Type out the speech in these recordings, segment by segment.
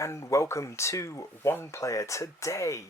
and welcome to One Player Today.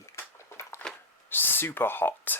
Superhot,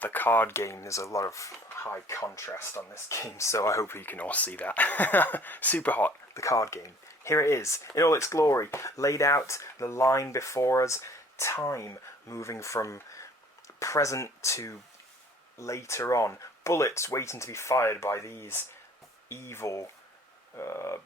the card game. There's a lot of high contrast on this game, so I hope you can all see that. Superhot, the card game. Here it is, in all its glory, laid out, the line before us, time moving from present to later on, bullets waiting to be fired by these evil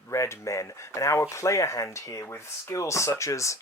red men, and our player hand here with skills such as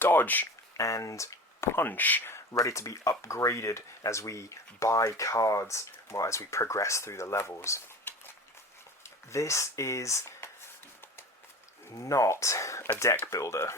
dodge and punch, ready to be upgraded as we buy cards, well, as we progress through the levels. This is not a deck builder,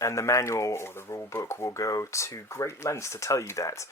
and the manual or the rule book will go to great lengths to tell you that.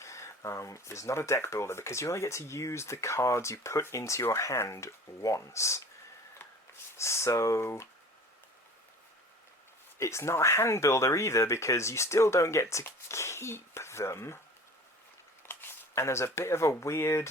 It's not a deck builder because you only get to use the cards you put into your hand once. So it's not a hand builder either because you still don't get to keep them, and there's a bit of a weird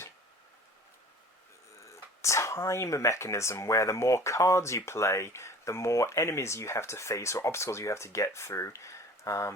time mechanism where the more cards you play, the more enemies you have to face or obstacles you have to get through,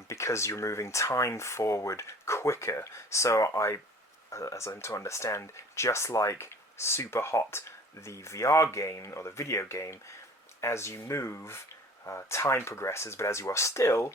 because you're moving time forward quicker. So as I'm to understand, just like Superhot, the VR game or the video game, as you move, time progresses, but as you are still,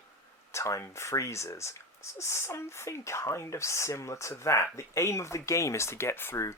time freezes. So something kind of similar to that. The aim of the game is to get through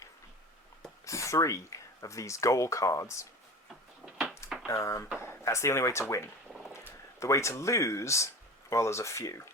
3 of these goal cards. That's the only way to win. The way to lose, well, there's a few.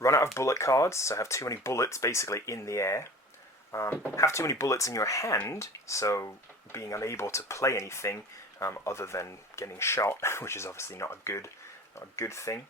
Run out of bullet cards, so have too many bullets basically in the air. Have too many bullets in your hand, so being unable to play anything other than getting shot, which is obviously not a good thing,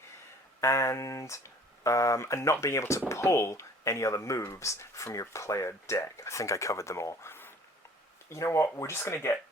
and not being able to pull any other moves from your player deck. I think I covered them all. You know what? We're just gonna get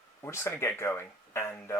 going, and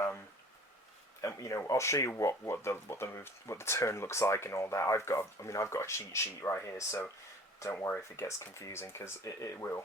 you know, I'll show you what the turn looks like and all that. I've got a cheat sheet right here, so don't worry if it gets confusing, because it will.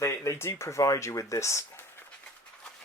They do provide you with this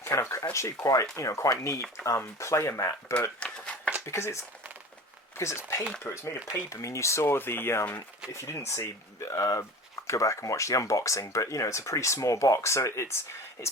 kind of actually quite neat player mat, but because it's paper, it's made of paper. I mean, you saw the if you didn't see, go back and watch the unboxing. But you know, it's a pretty small box, so it's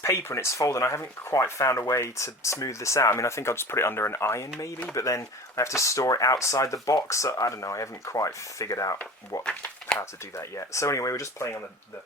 paper and it's folded. I haven't quite found a way to smooth this out. I mean, I think I'll just put it under an iron maybe, but then I have to store it outside the box. So I don't know. I haven't quite figured out how to do that yet. So anyway, we're just playing on the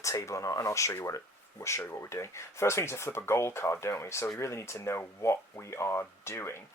table, and I'll show you we'll show you what we're doing. First, we need to flip a gold card, don't we? So we really need to know what we are doing.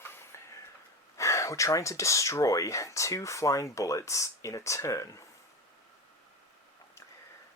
We're trying to destroy 2 flying bullets in a turn.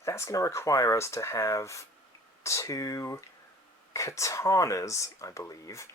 That's going to require us to have 2 katanas, I believe,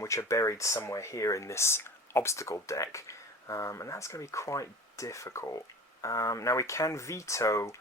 which are buried somewhere here in this obstacle deck, and that's going to be quite difficult. Now we can veto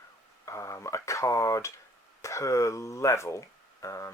a card per level,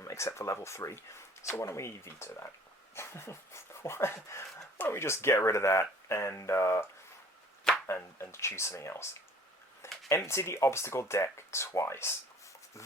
except for level 3. So why don't we veto that? Why don't we just get rid of that and choose something else? Empty the obstacle deck twice.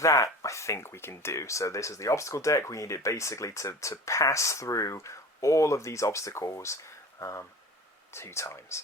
That I think we can do. So this is the obstacle deck. We need it basically to pass through all of these obstacles 2 times.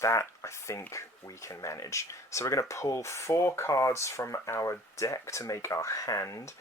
That I think we can manage. So we're going to pull 4 cards from our deck to make our hand.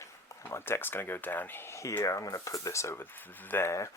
My deck's going to go down here. I'm going to put this over there.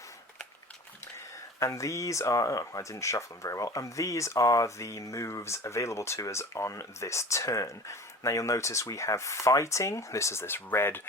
And these are, I didn't shuffle them very well. These are the moves available to us on this turn. Now you'll notice we have fighting. This is this red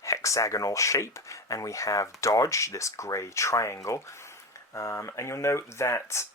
hexagonal shape. And we have dodge, this grey triangle. And you'll note that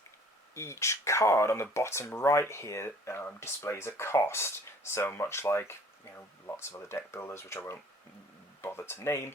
each card on the bottom right here displays a cost. So much like, you know, lots of other deck builders, which I won't bother to name,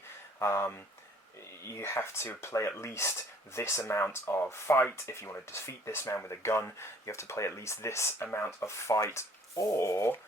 you have to play at least this amount of fight. If you want to defeat this man with a gun, you have to play at least this amount of fight or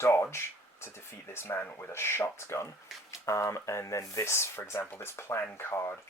dodge to defeat this man with a shotgun. And then this, for example, this plan card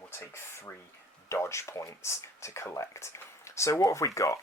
will take 3 dodge points to collect. So what have we got?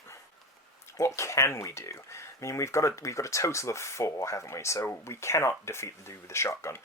What can we do? I mean, we've got a total of 4, haven't we? So we cannot defeat the dude with the shotgun.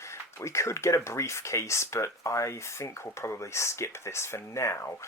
We could get a briefcase, but I think we'll probably skip this for now.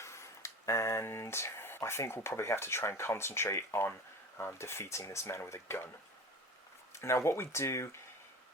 and I think we'll probably have to try and concentrate on defeating this man with a gun. Now what we do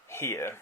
here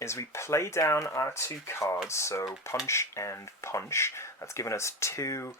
is we play down our 2 cards, so punch and punch. That's given us 2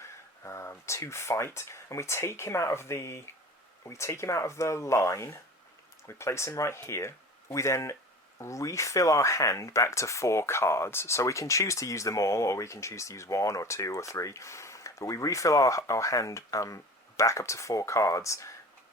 fight, and we take him out of the line. We place him right here. We then refill our hand back to 4 cards, so we can choose to use them all, or we can choose to use 1 or 2 or 3. But we refill our hand back up to 4 cards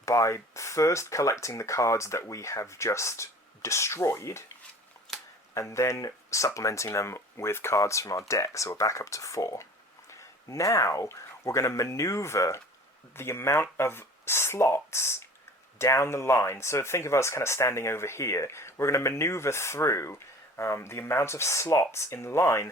by first collecting the cards that we have just destroyed, and then supplementing them with cards from our deck, so we're back up to 4. Now we're going to maneuver the amount of slots down the line. So think of us kind of standing over here. We're going to maneuver through the amount of slots in the line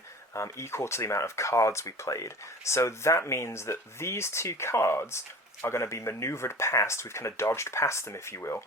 equal to the amount of cards we played. So that means that these 2 cards are going to be maneuvered past. We've kind of dodged past them, if you will,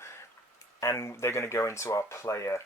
and they're going to go into our player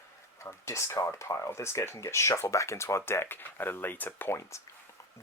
discard pile. This can get shuffled back into our deck at a later point.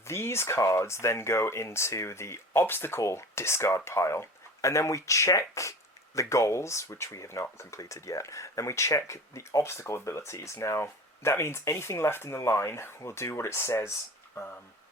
These cards then go into the obstacle discard pile, and then we check the goals, which we have not completed yet. Then we check the obstacle abilities. Now, that means anything left in the line will do what it says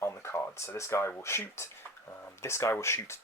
on the card. So this guy will shoot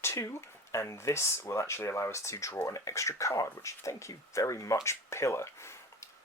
2, and this will actually allow us to draw an extra card, which, thank you very much, Pillar.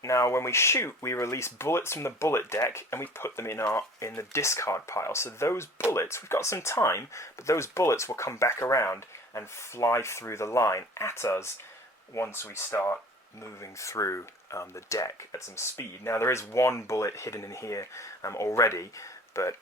Now, when we shoot, we release bullets from the bullet deck, and we put them in the discard pile. So those bullets, we've got some time, but those bullets will come back around and fly through the line at us once we start moving through the deck at some speed. Now, there is 1 bullet hidden in here already, but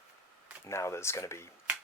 now there's going to be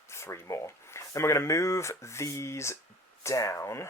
3 more. Then we're going to move these down.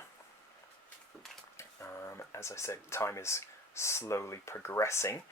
As I said, time is slowly progressing,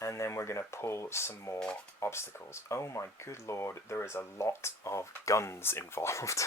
and then we're going to pull some more obstacles. Oh my good lord, there is a lot of guns involved.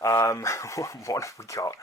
What have we got?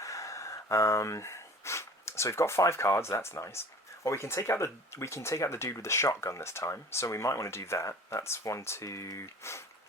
So we've got 5 cards. That's nice. Well, we can take out the dude with the shotgun this time. So we might want to do that. That's 1, 2,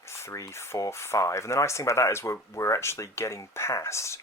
3, 4, 5. And the nice thing about that is we're actually getting past.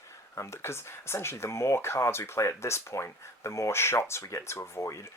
Because essentially the more cards we play at this point, the more shots we get to avoid,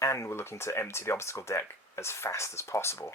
and we're looking to empty the obstacle deck as fast as possible,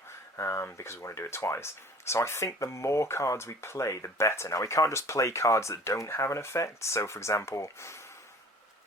because we want to do it twice. So I think the more cards we play, the better. Now, we can't just play cards that don't have an effect. So, for example,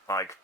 like,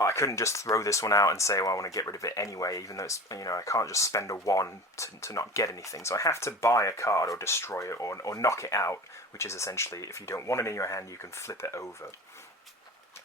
I couldn't just throw this one out and say, well, I want to get rid of it anyway, even though it's, I can't just spend a 1 to not get anything. So I have to buy a card or destroy it or knock it out, which is essentially, if you don't want it in your hand, you can flip it over.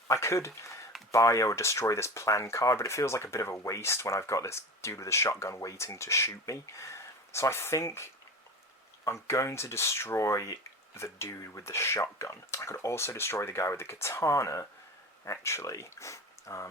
I could buy or destroy this plan card, but it feels like a bit of a waste when I've got this dude with a shotgun waiting to shoot me. So I think I'm going to destroy the dude with the shotgun. I could also destroy the guy with the katana, actually.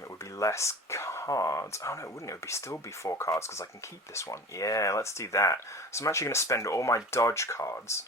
It would be less cards. Oh no, it wouldn't. It would still be 4 cards, because I can keep this one. Yeah, let's do that. So I'm actually going to spend all my dodge cards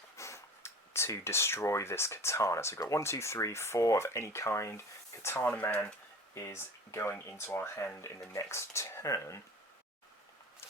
to destroy this katana. So we've got 1, 2, 3, 4 of any kind. Katana Man is going into our hand in the next turn.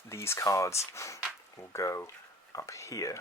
These cards will go up here.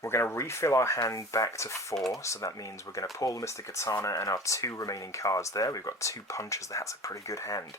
We're going to refill our hand back to 4, so that means we're going to pull Mr. Katana and our 2 remaining cards there. We've got 2 punches. That's a pretty good hand.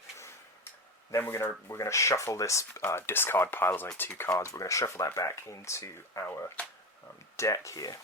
Then we're going to shuffle this discard pile. There's only 2 cards. We're going to shuffle that back into our deck here.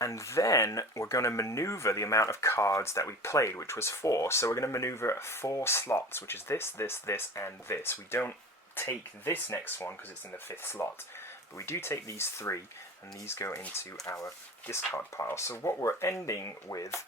And then we're going to maneuver the amount of cards that we played, which was 4. So we're going to maneuver 4 slots, which is this, this, this, and this. We don't take this next one because it's in the 5th slot. But we do take these 3, and these go into our discard pile. So what we're ending with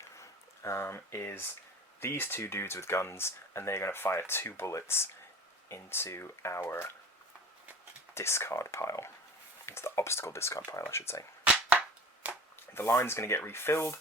is these 2 dudes with guns, and they're going to fire 2 bullets into our discard pile. Into the obstacle discard pile, I should say. The line's going to get refilled,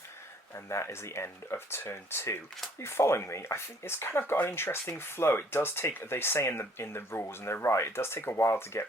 and that is the end of turn 2. Are you following me? I think it's kind of got an interesting flow. It does take, they say in the rules, and they're right, it does take a while to get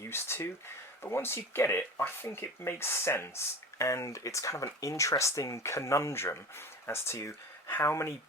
used to, but once you get it, I think it makes sense, and it's kind of an interesting conundrum as to how many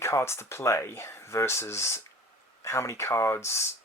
cards to play versus how many cards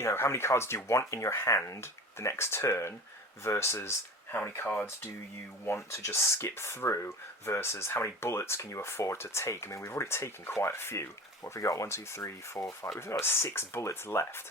how many cards do you want in your hand the next turn versus how many cards do you want to just skip through versus how many bullets can you afford to take. I mean, we've already taken quite a few. What have we got? 1, 2, 3, 4, 5. We've got 6 bullets left.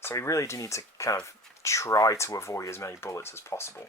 So we really do need to kind of try to avoid as many bullets as possible.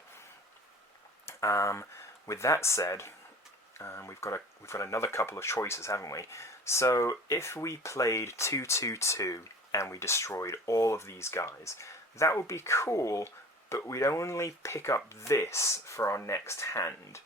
With that said, we've got another couple of choices, haven't we? So if we played 2-2-2 and we destroyed all of these guys, that would be cool, but we'd only pick up this for our next hand.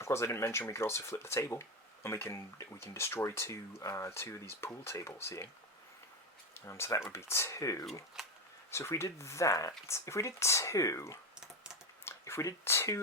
Of course, I didn't mention we could also flip the table, and we can destroy two of these pool tables here. So that would be 2. So if we did that, if we did 2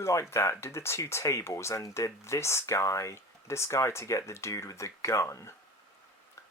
like that, did the 2 tables, and did this guy to get the dude with the gun,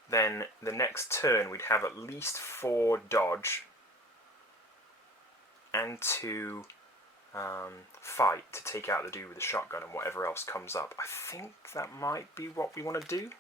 then the next turn we'd have at least 4 dodge and 2 fight to take out the dude with the shotgun and whatever else comes up. I think that might be what we want to do.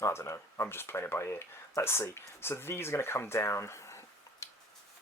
I don't know, I'm just playing it by ear. Let's see. So these are going to come down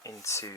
into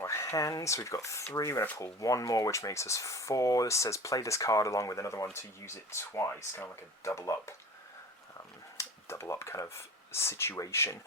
our hands. So we've got 3, we're going to pull 1 more, which makes us 4. This says play this card along with another one to use it twice, kind of like a double up kind of situation.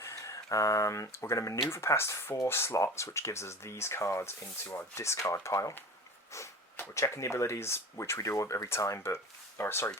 We're going to maneuver past 4 slots, which gives us these cards into our discard pile. We're checking the abilities, which we do every time,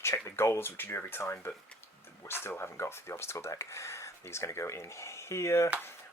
check the goals, which we do every time, but we still haven't got through the obstacle deck. These are going to go in here.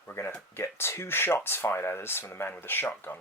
We're going to get 2 shots fired at us from the man with the shotgun.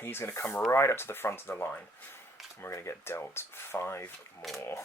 He's going to come right up to the front of the line, and we're going to get dealt 5 more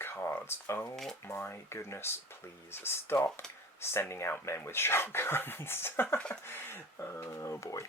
cards. Oh my goodness, please stop sending out men with shotguns. Oh boy.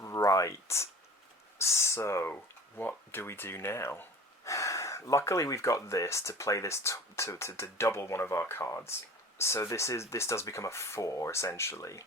Right, so what do we do now? Luckily we've got this to play this to double one of our cards. So this does become a 4 essentially.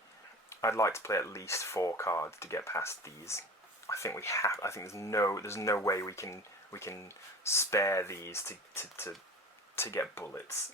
I'd like to play at least 4 cards to get past these. I think we have. I think there's no way we can spare these to get bullets.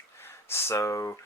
So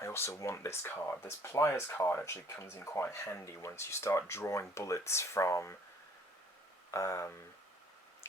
I also want this card. This pliers card actually comes in quite handy once you start drawing bullets from.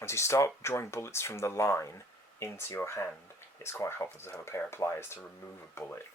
Once you start drawing bullets from the line into your hand, it's quite helpful to have a pair of pliers to remove a bullet,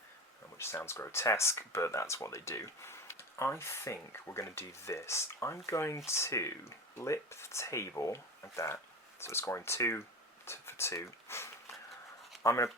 which sounds grotesque, but that's what they do. I think we're going to do this. I'm going to flip the table like that, so we're scoring 2 for 2. I'm going to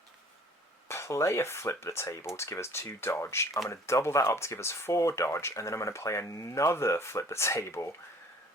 play a flip the table to give us 2 dodge. I'm going to double that up to give us 4 dodge, and then I'm going to play another flip the table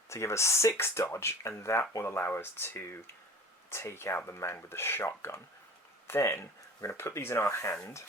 to give us 6 dodge, and that will allow us to take out the man with the shotgun. Then we're going to put these in our hand,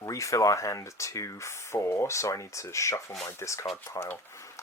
refill our hand to 4, so I need to shuffle my discard pile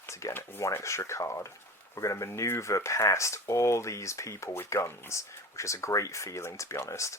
to get 1 extra card. We're going to maneuver past all these people with guns, which is a great feeling, to be honest.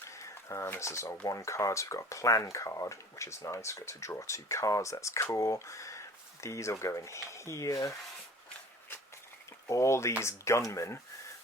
This is our 1 card, so we've got a plan card, which is nice. We've got to draw 2 cards, that's cool. These will go in here. All these gunmen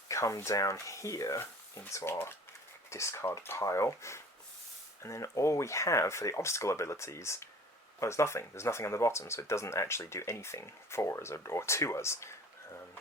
come down here into our discard pile. And then all we have for the obstacle abilities, well, there's nothing. There's nothing on the bottom, so it doesn't actually do anything for us or to us.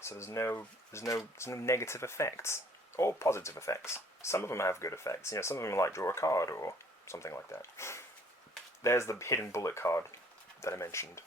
So there's no negative effects or positive effects. Some of them have good effects. Some of them like draw a card or something like that. There's the hidden bullet card that I mentioned.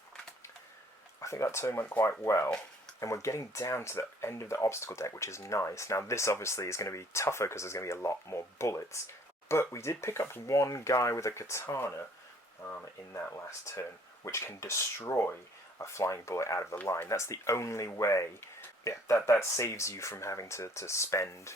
I think that turn went quite well. And we're getting down to the end of the obstacle deck, which is nice. Now this obviously is going to be tougher because there's going to be a lot more bullets. But we did pick up 1 guy with a katana in that last turn, which can destroy a flying bullet out of the line. That's the only way. Yeah, that saves you from having to spend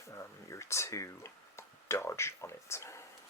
your 2 dodge on it.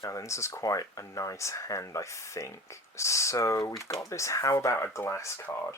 Now then, this is quite a nice hand, I think. So we've got this how about a glass card.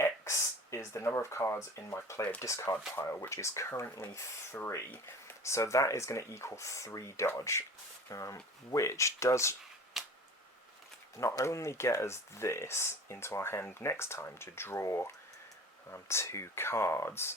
X is the number of cards in my player discard pile, which is currently 3. So that is going to equal 3 dodge, which does not only get us this into our hand next time to draw 2 cards,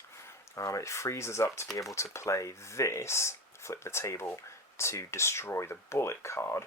it frees us up to be able to play this, flip the table, to destroy the bullet card.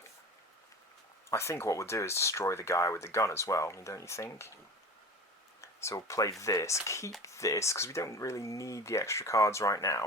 I think what we'll do is destroy the guy with the gun as well, don't you think? So we'll play this, keep this, because we don't really need the extra cards right now.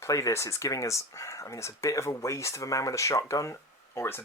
Play this, it's giving us, I mean, it's a bit of a waste of a man with a shotgun, or it's a,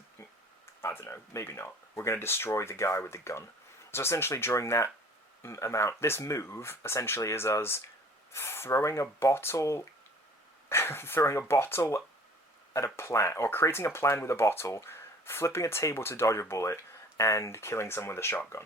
I don't know, maybe not. We're going to destroy the guy with the gun. So essentially during that amount, this move essentially is us throwing a bottle, throwing a bottle at a plan, or creating a plan with a bottle, flipping a table to dodge a bullet, and killing someone with a shotgun.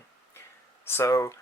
So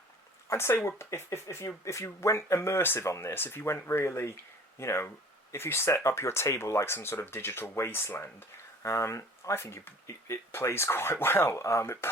I'd say if you went immersive on this, if you went really, you know, if you set up your table like some sort of digital wasteland, I think it plays quite well.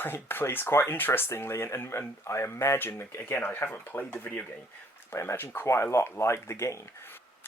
It plays quite interestingly, and I imagine, again, I haven't played the video game, but I imagine quite a lot like the game.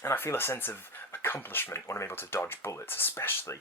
And I feel a sense of accomplishment when I'm able to dodge bullets, especially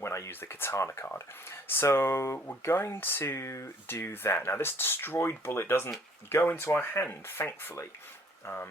when I use the katana card. So we're going to do that. Now this destroyed bullet doesn't go into our hand, thankfully.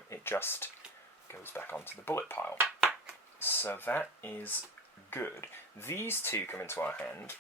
It just goes back onto the bullet pile. So that is good. These two come into our hand,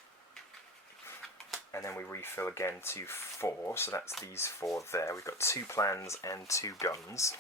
and then we refill again to 4, so that's these 4 there. We've got 2 plans and 2 guns.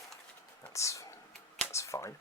That's fine.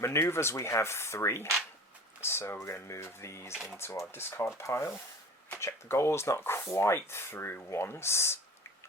Maneuvers we have 3, so we're going to move these into our discard pile. Check the goals, not quite through once.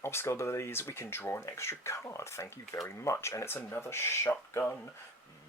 Obstacle abilities, we can draw an extra card, thank you very much. And it's another shotgun,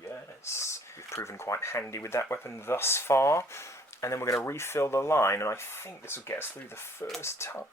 yes. We've proven quite handy with that weapon thus far. And then we're going to refill the line, and I think this will get us through the first time.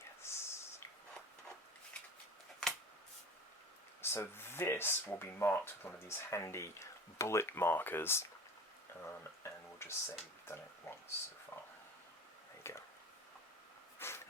Yes. So this will be marked with one of these handy bullet markers, and we'll just say we've done it once so far. There you go.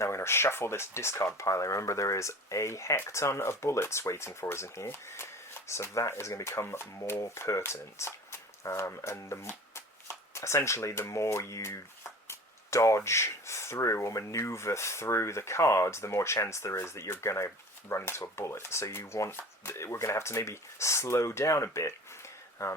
Now we're going to shuffle this discard pile. Remember, there is a heck ton of bullets waiting for us in here, so that is going to become more pertinent. And essentially, the more you dodge through or maneuver through the cards, the more chance there is that you're going to run into a bullet. So we're going to have to maybe slow down a bit.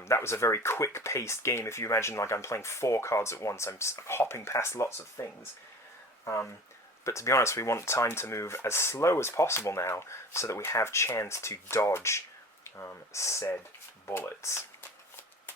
That was a very quick-paced game. If you imagine, like, I'm playing 4 cards at once, I'm hopping past lots of things. But to be honest, we want time to move as slow as possible now, so that we have chance to dodge said bullets.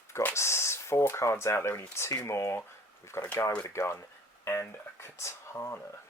We've got 4 cards out there, we need 2 more. We've got a guy with a gun and a katana.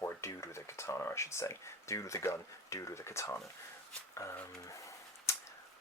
Or a dude with a katana, I should say. Dude with a gun, dude with a katana.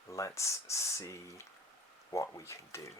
Let's see what we can do.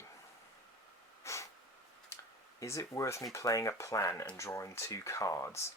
Is it worth me playing a plan and drawing 2 cards?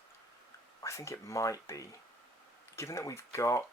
I think it might be. Given that we've got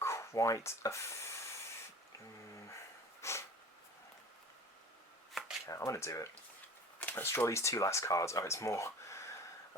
quite a yeah, I'm going to do it. Let's draw these 2 last cards. Oh, it's more.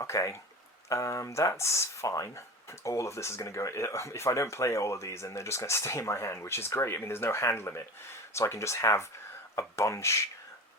Okay, that's fine. All of this is going to go... If I don't play all of these, then they're just going to stay in my hand, which is great. I mean, there's no hand limit, so I can just have a bunch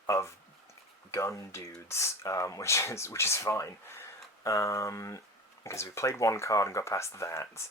of gun dudes, which is fine. Because we played 1 card and got past that.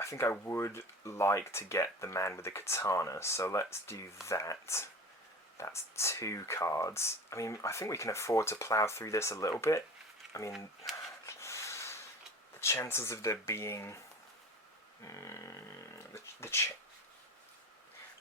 I think I would like to get the man with the katana, so let's do that. That's 2 cards. I mean, I think we can afford to plow through this a little bit. I mean, the chances of there being...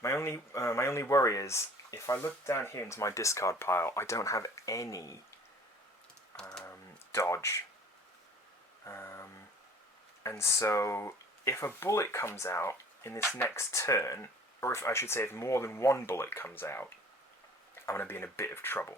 my only worry is, if I look down here into my discard pile, I don't have any dodge. And so, if a bullet comes out in this next turn, or if I should say if more than 1 bullet comes out, I'm going to be in a bit of trouble.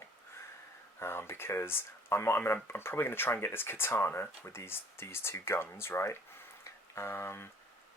Because I'm probably going to try and get this katana with these 2 guns, right?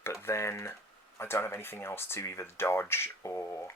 But then I don't have anything else to either dodge or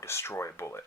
destroy a bullet.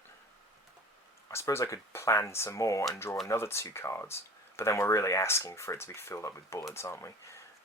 I suppose I could plan some more and draw another 2 cards, but then we're really asking for it to be filled up with bullets, aren't we?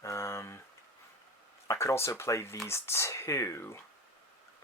I could also play these 2.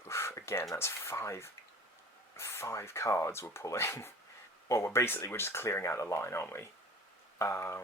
Oof, again, that's 5 cards we're pulling. Well, we're just clearing out the line, aren't we? But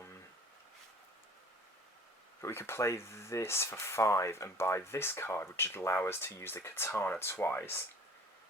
we could play this for 5 and buy this card, which would allow us to use the katana twice.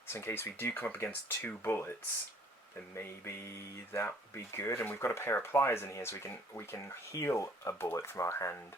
So in case we do come up against 2 bullets, then maybe that would be good. And we've got a pair of pliers in here, so we can heal a bullet from our hand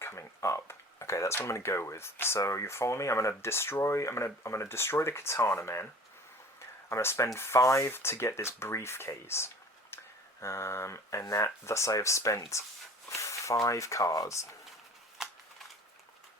coming up. Okay, that's what I'm going to go with. So you follow me? I'm going to destroy the Katana Man. I'm going to spend 5 to get this briefcase, and thus I have spent 5 cards.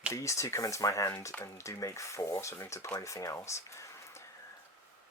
These 2 come into my hand and do make 4, so I don't need to play anything else.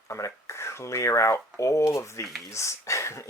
I'm going to clear out all of these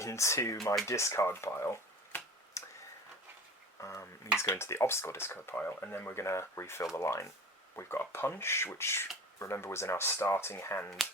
into my discard pile. These go into the obstacle discard pile, and then we're going to refill the line. We've got a punch, which, remember, was in our starting hand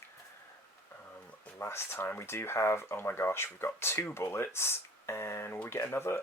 last time. We do have, oh my gosh, we've got 2 bullets, and will we get another?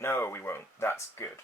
No, we won't. That's good.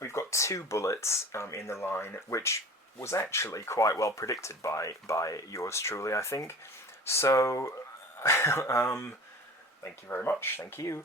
We've got 2 bullets in the line, which was actually quite well predicted by yours truly, I think. So, thank you very much. Thank you.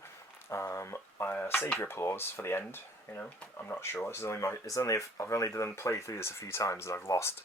I save your applause for the end. You know, I'm not sure. This is only I've only played through this a few times, and I've lost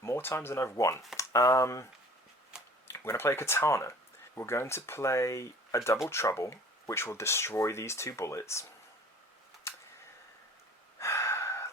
more times than I've won. We're going to play Katana. We're going to play a double trouble, which will destroy these 2 bullets.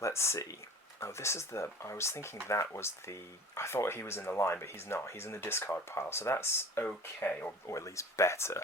Let's see. Oh, this is the... I was thinking that was the... I thought he was in the line, but he's not. He's in the discard pile, so that's okay, or at least better.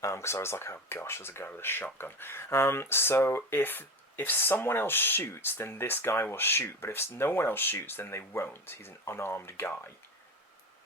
Because I was like, oh gosh, there's a guy with a shotgun. So if someone else shoots, then this guy will shoot. But if no one else shoots, then they won't. He's an unarmed guy.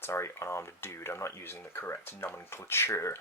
Sorry, unarmed dude. I'm not using the correct nomenclature.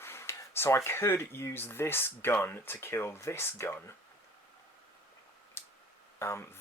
So I could use this gun to kill this gun.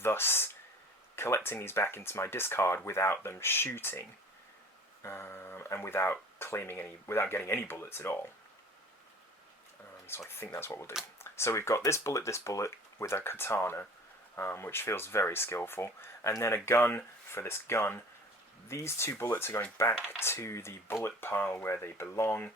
Thus collecting these back into my discard without them shooting. And without getting any bullets at all. So I think that's what we'll do. So we've got this bullet with a katana, which feels very skillful, and then a gun for this gun. These 2 bullets are going back to the bullet pile where they belong.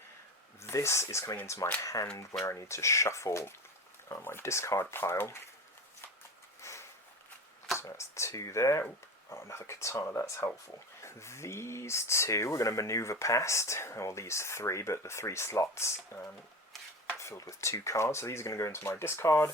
This is coming into my hand where I need to shuffle my discard pile. So that's 2 there. Oop. Oh, another katana, that's helpful. These 2 we're going to maneuver past, or these 3, but the 3 slots filled with 2 cards. So these are going to go into my discard.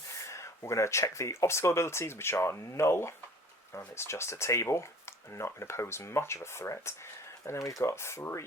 We're going to check the obstacle abilities, which are null. It's just a table, and not going to pose much of a threat. And then we've got 3,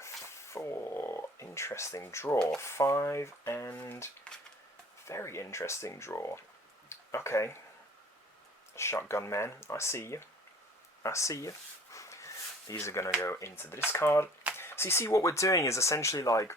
4, interesting draw, 5, and very interesting draw. Okay, shotgun man, I see you. I see you. These are going to go into the discard. So you see what we're doing is essentially like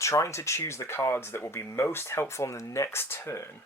trying to choose the cards that will be most helpful in the next turn,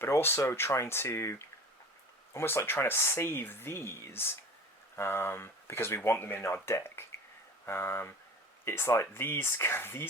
but also trying to, almost like trying to save these because we want them in our deck. It's like these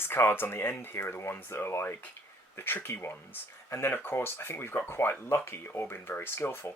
cards on the end here are the ones that are like the tricky ones. And then of course I think we've got quite lucky, or been very skillful,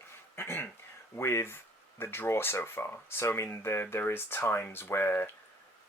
with the draw so far. So I mean there is times where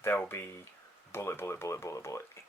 there'll be bullet,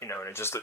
you know, and it just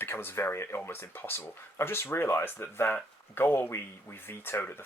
becomes very almost impossible. I've just realised that goal we vetoed at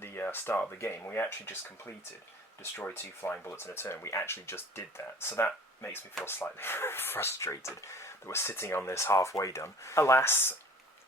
the start of the game, we actually just completed. Destroy 2 flying bullets in a turn. We actually just did that. So that makes me feel slightly frustrated that we're sitting on this halfway done. Alas,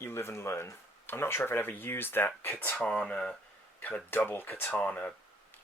you live and learn. I'm not sure if I'd ever used that katana, kind of double katana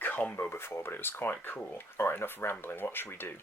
combo before, but it was quite cool. Alright, enough rambling. What should we do?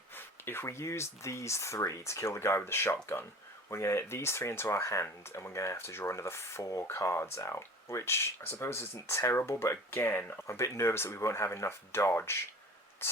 If we use these 3 to kill the guy with the shotgun, we're going to get these 3 into our hand, and we're going to have to draw another 4 cards out, which I suppose isn't terrible, but again, I'm a bit nervous that we won't have enough dodge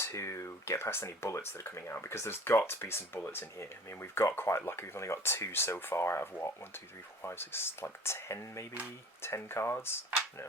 to get past any bullets that are coming out, because there's got to be some bullets in here. I mean, we've got quite lucky. We've only got 2 so far out of what? 1, 2, 3, 4, 5, 6, like 10 maybe? 10 cards? No,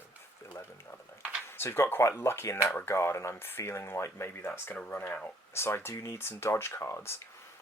11, I don't know. So we've got quite lucky in that regard, and I'm feeling like maybe that's going to run out. So I do need some dodge cards.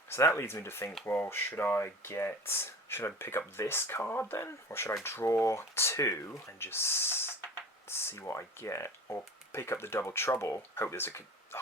So that leads me to think, well, should I pick up this card then? Or should I draw 2 and just see what I get? Or pick up the double trouble, hope there's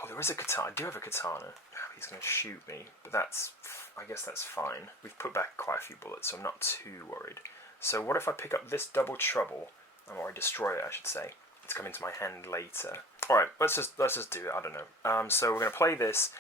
there is a katana. I do have a katana. He's going to shoot me, but I guess that's fine. We've put back quite a few bullets, so I'm not too worried. So what if I pick up this double trouble, or I destroy it, I should say. It's come into my hand later. All right, let's just do it. I don't know. So we're going to play this.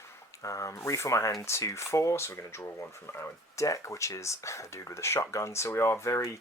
Refill my hand to 4, so we're going to draw one from our deck, which is a dude with a shotgun. So we are very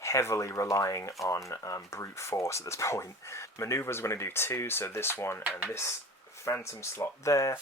heavily relying on brute force at this point. Maneuvers we're going to do 2, so this one and this phantom slot there.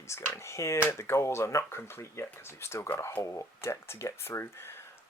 These go in here. The goals are not complete yet because we've still got a whole deck to get through.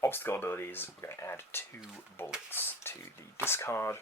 Obstacle abilities, we're going to add 2 bullets to the discard.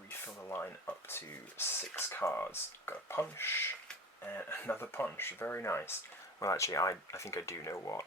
Refill the line up to 6 cards. Got a punch and another punch. Very nice. Well, actually, I think I do know what.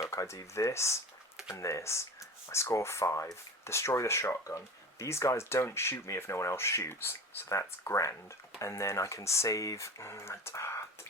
Look, I do this and this. I score 5. Destroy the shotgun. These guys don't shoot me if no one else shoots, so that's grand. And then I can save...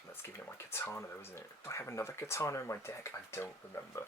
that's giving it my katana though, isn't it? Do I have another katana in my deck? I don't remember.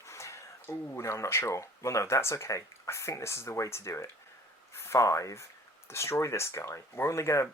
Ooh, no, I'm not sure. Well, no, that's okay. I think this is the way to do it. 5. Destroy this guy. We're only gonna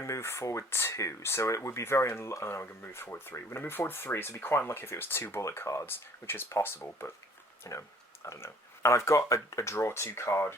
move forward 2, so it would be very we're gonna move forward 3. We're gonna move forward 3, so it'd be quite unlucky if it was 2 bullet cards, which is possible, but you know, I don't know. And I've got a draw 2 card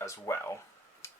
as well,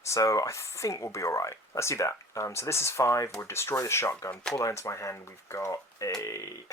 so I think we'll be all right. Let's do that. So this is 5. We'll destroy the shotgun. Pull that into my hand. We've got a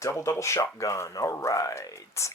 double shotgun. All right.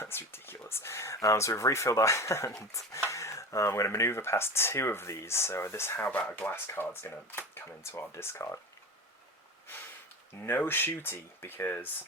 That's ridiculous. So we've refilled our hand. We're going to maneuver past 2 of these. So this how about a glass card is going to come into our discard. No shooty because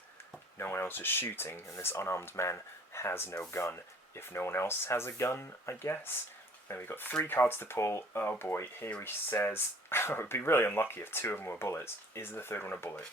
no one else is shooting, and this unarmed man has no gun. If no one else has a gun, I guess. Then we've got 3 cards to pull. Oh boy, here he says, it would be really unlucky if 2 of them were bullets. Is the 3rd one a bullet?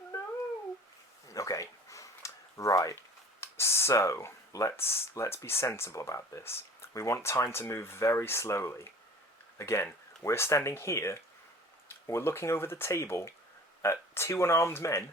No. Okay. Right. So let's be sensible about this. We want time to move very slowly. Again, we're standing here. We're looking over the table at 2 unarmed men,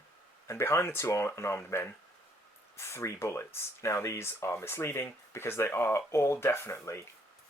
and behind the 2 unarmed men, 3 bullets. Now these are misleading because they are all definitely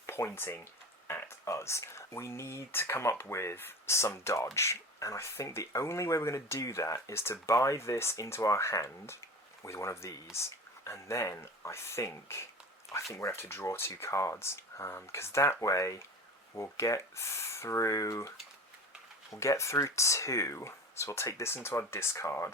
pointing at us. We need to come up with some dodge, and I think the only way we're going to do that is to buy this into our hand with one of these, and then I think we're going to have to draw 2 cards, because that way we'll get through 2. So we'll take this into our discard.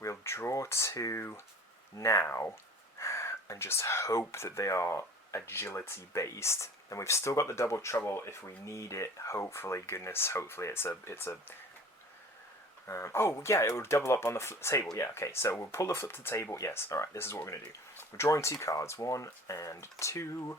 We'll draw 2 now and just hope that they are agility based. Then we've still got the double trouble if we need it. Hopefully, goodness, hopefully it's a oh yeah, it will double up on the table. Yeah, okay, so we'll pull the flip to the table. Yes, alright, this is what we're going to do. We're drawing 2 cards, 1 and 2.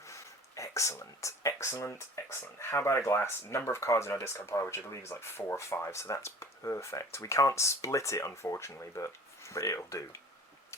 Excellent, excellent, excellent. How about a glass? Number of cards in our discard pile, which I believe is like 4 or 5, so that's perfect. We can't split it, unfortunately, but it'll do.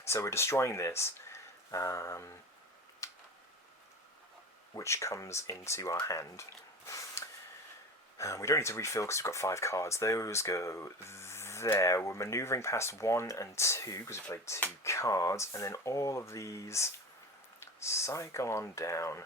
So we're destroying this, which comes into our hand. We don't need to refill because we've got 5 cards. Those go there. We're manoeuvring past 1 and 2 because we played 2 cards, and then all of these cycle on down.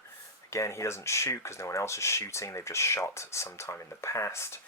Again, he doesn't shoot because no one else is shooting. They've just shot sometime in the past.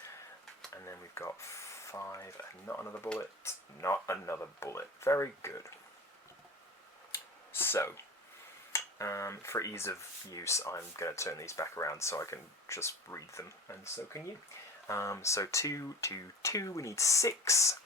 And then we've got 5 and not another bullet. Not another bullet. Very good. So, for ease of use, I'm going to turn these back around so I can just read them, and so can you. So 2, 2, 2, we need 6.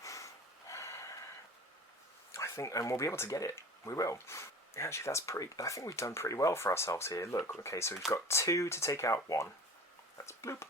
I think, and we'll be able to get it. We will. Yeah, actually, I think we've done pretty well for ourselves here. Look, okay, so we've got 2 to take out 1. That's bloop.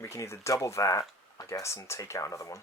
We can either double that, I guess, and take out another one.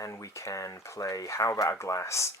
And we can play How About a Glass,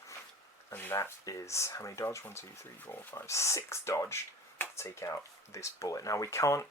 and that is, how many dodge? 1, 2, 3, 4, 5, 6 dodge to take out this bullet. Now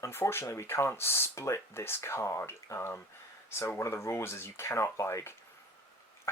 unfortunately we can't split this card, so one of the rules is you cannot, I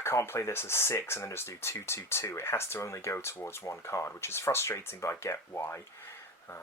can't play this as 6 and then just do 2, 2, 2. It has to only go towards 1 card, which is frustrating, but I get why,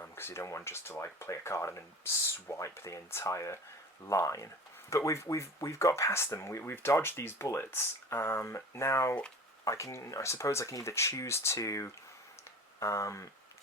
because you don't want just to play a card and then swipe the entire line. But we've got past them. We've dodged these bullets. Now I suppose I can either choose to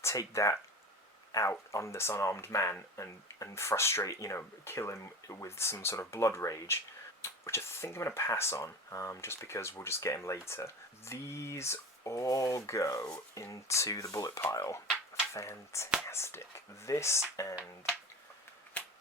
take that out on this unarmed man and frustrate, kill him with some sort of blood rage, which I think I'm going to pass on, just because we'll just get him later. These all go into the bullet pile. Fantastic. This and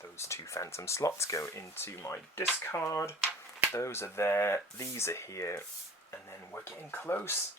those 2 phantom slots go into my discard. Those are there, these are here, and then we're getting close.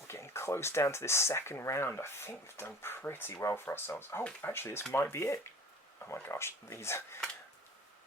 We're getting close down to this second round. I think we've done pretty well for ourselves. Oh, actually, this might be it. Oh my gosh, these...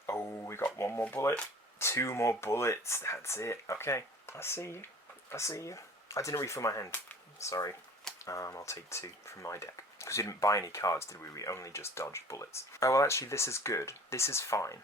Oh, we got 1 more bullet. 2 more bullets, that's it. Okay, I see you. I see you. I didn't refill my hand. Sorry. I'll take 2 from my deck. Because we didn't buy any cards, did we? We only just dodged bullets. Oh, well, actually, this is good. This is fine.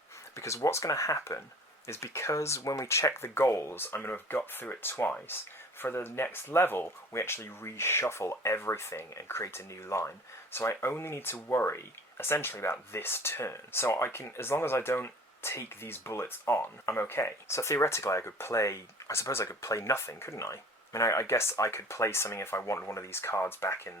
Because what's going to happen is because when we check the goals, I'm going to have got through it twice. For the next level, we actually reshuffle everything and create a new line. So I only need to worry, essentially, about this turn. So I can, as long as I don't take these bullets on, I'm okay. So theoretically, I suppose I could play nothing, couldn't I? I mean, I guess I could play something if I wanted one of these cards back in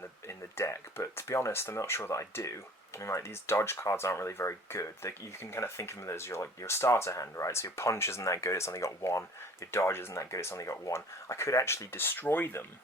the deck, but to be honest, I'm not sure that I do. I mean, like, these dodge cards aren't really very good. You can kind of think of them as your starter hand, right? So your punch isn't that good, it's only got 1. Your dodge isn't that good, it's only got 1. I could actually destroy them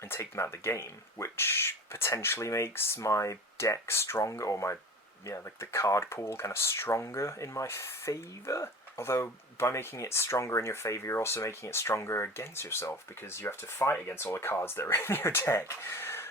and take them out of the game, which potentially makes my deck stronger, or the card pool kind of stronger in my favour. Although, by making it stronger in your favour, you're also making it stronger against yourself, because you have to fight against all the cards that are in your deck.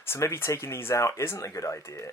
So maybe taking these out isn't a good idea.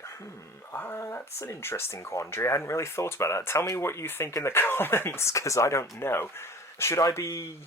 That's an interesting quandary. I hadn't really thought about that. Tell me what you think in the comments, because I don't know. Should I be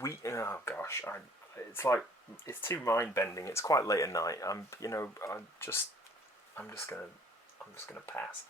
weak? Oh gosh, it's too mind-bending. It's quite late at night. I'm just gonna pass.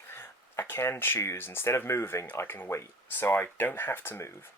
I can choose, instead of moving, I can wait. So I don't have to move.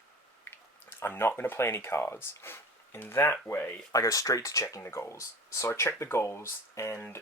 I'm not going to play any cards. In that way, I go straight to checking the goals. So I check the goals, and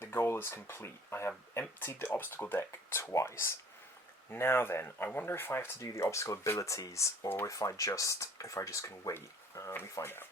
the goal is complete. I have emptied the obstacle deck twice. Now then, I wonder if I have to do the obstacle abilities, or if I just can wait. Let me find out.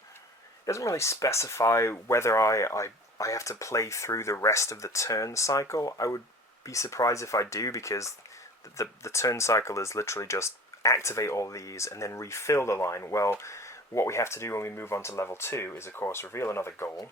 It doesn't really specify whether I have to play through the rest of the turn cycle. I would be surprised if I do, because the turn cycle is literally just activate all these and then refill the line. Well, what we have to do when we move on to level 2 is, of course, reveal another goal.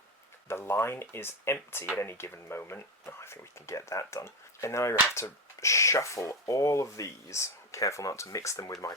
The line is empty at any given moment. Oh, I think we can get that done. And now you have to shuffle all of these. Careful not to mix them with my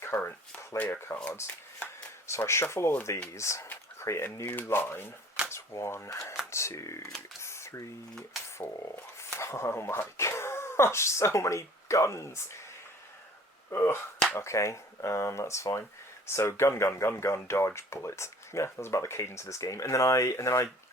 current player cards. So I shuffle all of these, create a new line. That's 1, 2, 3, 4, 5. Oh my gosh, so many guns. Ugh. Okay, that's fine. So gun, dodge, bullet. Yeah, that's about the cadence of this game. And then I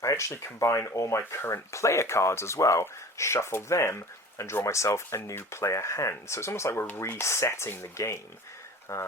actually combine all my current player cards as well, shuffle them, and draw myself a new player hand. So it's almost like we're resetting the game,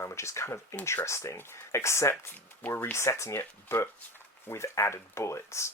which is kind of interesting. Except we're resetting it, but with added bullets.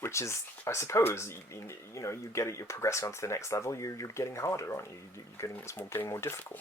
Which is, I suppose, you get it. You're progressing on to the next level. You're getting harder, aren't you? It's getting more difficult.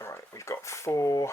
All right, we've got 4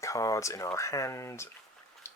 cards in our hand,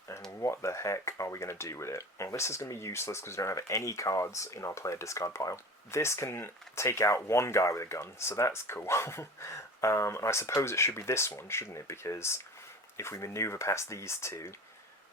and what the heck are we going to do with it? Well, this is going to be useless because we don't have any cards in our player discard pile. This can take out 1 guy with a gun, so that's cool. And I suppose it should be this one, shouldn't it? Because if we maneuver past these 2.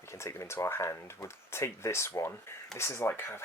We can take them into our hand. We'll take this one. This is like kind of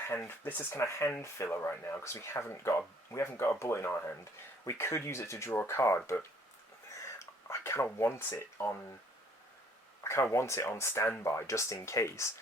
hand filler right now, because we haven't got a bullet in our hand. We could use it to draw a card, but I kind of want it on standby just in case.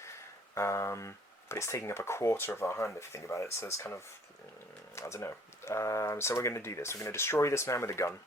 But it's taking up a quarter of our hand if you think about it. So it's kind of I don't know. So we're going to do this. We're going to destroy this man with a gun.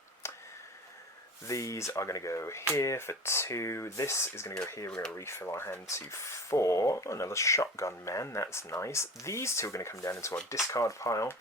These are going to go here for 2. This is going to go here. We're going to refill our hand to 4. Another shotgun man. That's nice. These 2 are going to come down into our discard pile.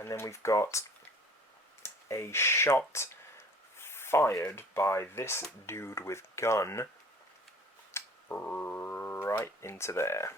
And then we've got a shot fired by this dude with gun right into there.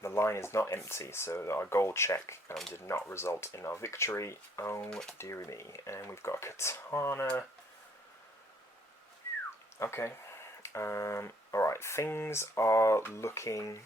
The line is not empty, so our goal check did not result in our victory. Oh, dearie me. And we've got a katana. Okay, alright, things are looking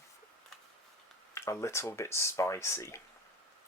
a little bit spicy.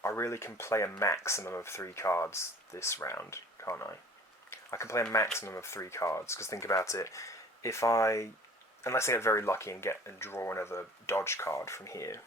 I really can play a maximum of 3 cards this round, can't I? I can play a maximum of 3 cards, because think about it, if I Unless I get very lucky and draw another dodge card from here.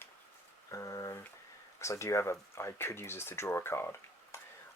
Because I could use this to draw a card.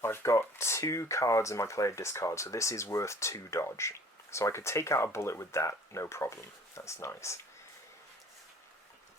I've got 2 cards in my player discard, so this is worth 2 dodge. So I could take out a bullet with that, no problem. That's nice.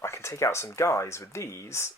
I can take out some guys with these,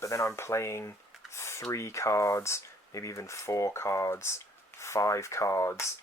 but then I'm playing 3 cards, maybe even 4 cards, 5 cards,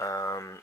and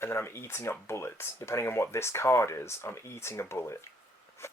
then I'm eating up bullets. Depending on what this card is, I'm eating a bullet.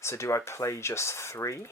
So do I play just 3?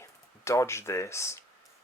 Dodge this,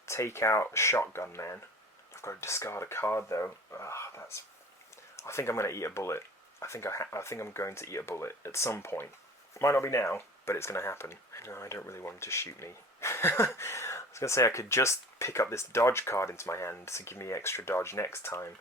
take out Shotgun Man. I've got to discard a card though. I think I'm going to eat a bullet. I think I'm going to eat a bullet at some point. Might not be now, but it's going to happen. No, I don't really want him to shoot me. I was going to say I could just pick up this dodge card into my hand to give me extra dodge next time,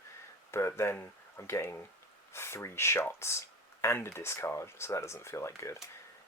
but then I'm getting 3 shots and a discard, so that doesn't feel like good.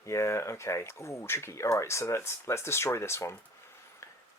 Yeah, okay. Ooh, tricky. Alright, so let's destroy this one.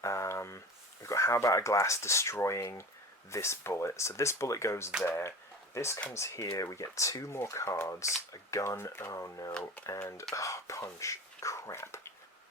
We've got how about a glass destroying this bullet. So this bullet goes there. This comes here. We get 2 more cards. A gun. Oh no. And punch. Crap.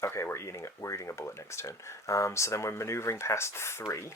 Okay, we're eating a bullet next turn. So then we're maneuvering past 3.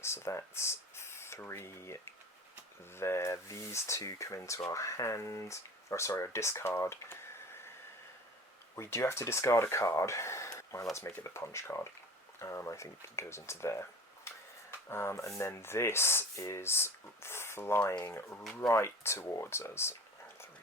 So that's 3 there. These 2 come into our hand. Or sorry, our discard. We do have to discard a card. Well, let's make it the punch card. I think it goes into there. And then this is flying right towards us. 3.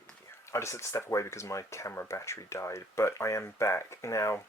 I just had to step away because my camera battery died, but I am back. Now,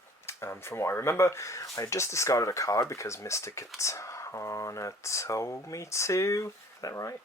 from what I remember, I had just discarded a card because Mr. Katana told me to. Is that right?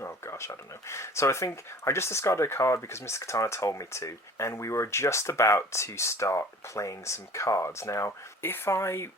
Oh gosh, I don't know. So I think I just discarded a card because Mr. Katana told me to, and we were just about to start playing some cards. Now, if I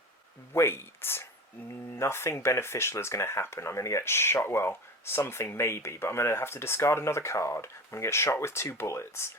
wait, nothing beneficial is going to happen. I'm going to get shot, well, something maybe, but I'm going to have to discard another card. I'm going to get shot with 2 bullets.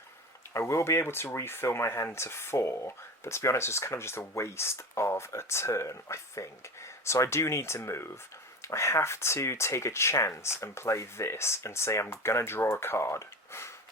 I will be able to refill my hand to 4, but to be honest, it's kind of just a waste of a turn, I think. So I do need to move. I have to take a chance and play this and say I'm going to draw a card.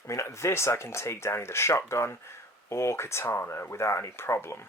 I mean, this I can take down either Shotgun or Katana without any problem.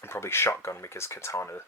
And probably Shotgun because Katana,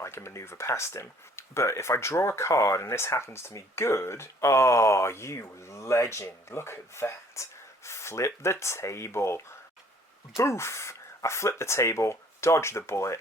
I can maneuver past him. But if I draw a card and this happens to me good... Oh, you legend. Look at that. Flip the table. Boof! I flip the table, dodge the bullet,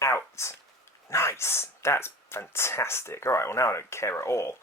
out. Nice! That's fantastic. Alright, well now I don't care at all.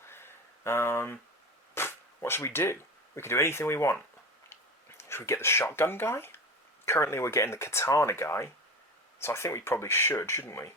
What should we do? We can do anything we want. Should we get the Shotgun guy? Currently we're getting the Katana guy. So I think we probably should, shouldn't we?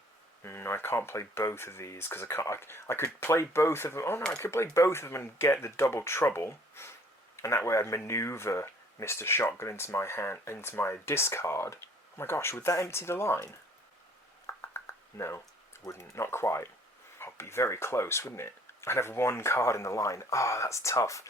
No, I can't play both of these because I could play both of them. Oh no, I could play both of them and get the double trouble. And that way I'd maneuver Mr. Shotgun into my hand, into my discard. Oh my gosh, would that empty the line? No. Wouldn't, not quite. I'd be very close, wouldn't it? I'd have 1 card in the line. Ah, that's tough.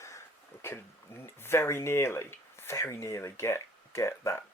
We could very nearly get that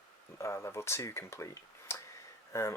level 2 complete. I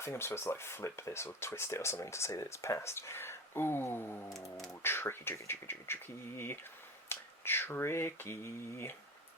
think I'm supposed to like flip this or twist it or something to say that it's passed. Ooh, tricky.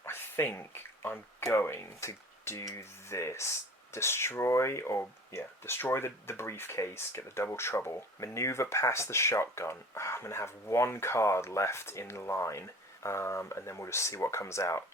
I think I'm going to do this. Destroy the briefcase, get the double trouble, maneuver past the shotgun. I'm going to have 1 card left in the line, and then we'll just see what comes out.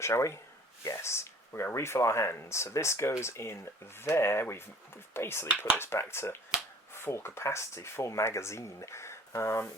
Shall we? Yes. We're going to refill our hands. So this goes in there. We've basically put this back to full capacity, full magazine.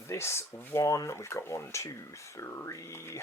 This one, we've got 1, 2, 3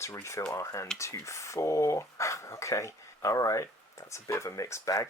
to refill our hand to 4. Okay, alright. That's a bit of a mixed bag.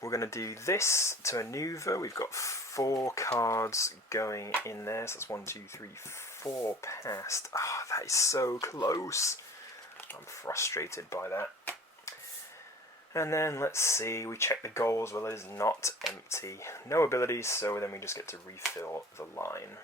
We're going to do this to maneuver. We've got 4 cards going in there. So that's 1, 2, 3, 4 past. Ah, that is so close. I'm frustrated by that. And then let's see. We check the goals. Well, it is not empty. No abilities, so then we just get to refill the line.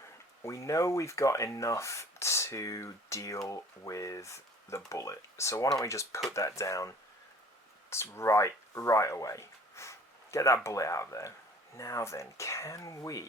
We know we've got enough to deal with the bullet. So why don't we just put that down right away. Get that bullet out of there. Now then, can we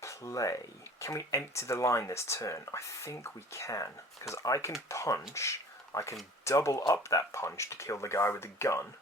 play. Can we empty the line this turn? I think we can, because I can punch. I can double up that punch to kill the guy with the gun.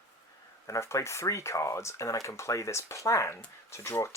Then I've played 3 cards, and then I can play this plan to draw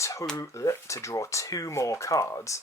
two more cards,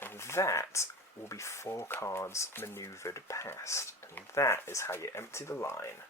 and that will be 4 cards manoeuvred past. And that is how you empty the line.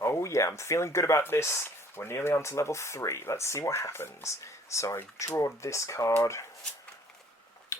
Oh yeah, I'm feeling good about this. We're nearly on to level 3. Let's see what happens. So I draw this card.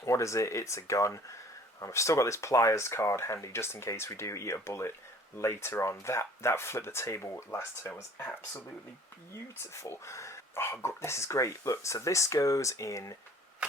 What is it? It's a gun. I've still got this pliers card handy just in case we do eat a bullet later on. That flipped the table last turn was absolutely beautiful. Oh, this is great. Look, so this goes in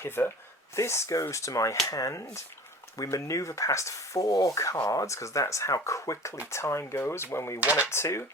hither. This goes to my hand. We manoeuvre past 4 cards, because that's how quickly time goes when we want it to.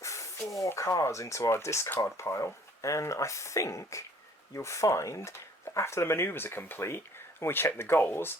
4 cards into our discard pile. And I think you'll find that after the manoeuvres are complete, and we check the goals,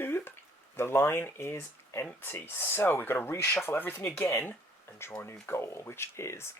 boop, the line is empty. So we've got to reshuffle everything again and draw a new goal, which is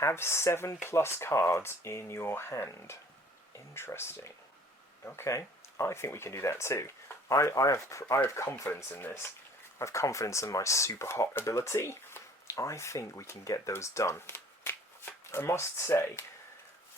have 7+ cards in your hand. Interesting. Okay, I think we can do that too. I have confidence in this. I have confidence in my Superhot ability. I think we can get those done. I must say,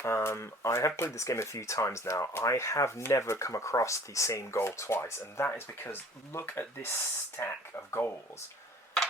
I have played this game a few times now. I have never come across the same goal twice, and that is because look at this stack of goals.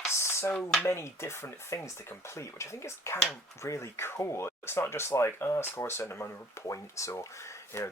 So many different things to complete, which I think is kind of really cool. It's not just like, score a certain amount of points, or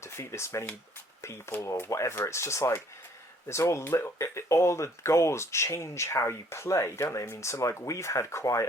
defeat this many people, or whatever. It's just like, there's all the goals change how you play, don't they? I mean, so like we've had quite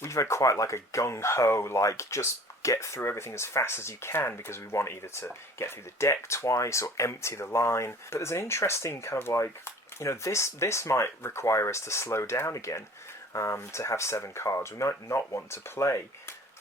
like a gung ho, like just get through everything as fast as you can because we want either to get through the deck twice or empty the line. But there's an interesting kind of like, this might require us to slow down again to have 7 cards. We might not want to play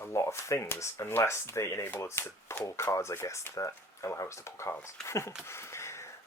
a lot of things unless they enable us to pull cards, I guess, that allow us to pull cards.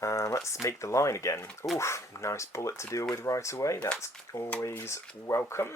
Let's make the line again. Oof, nice bullet to deal with right away. That's always welcome.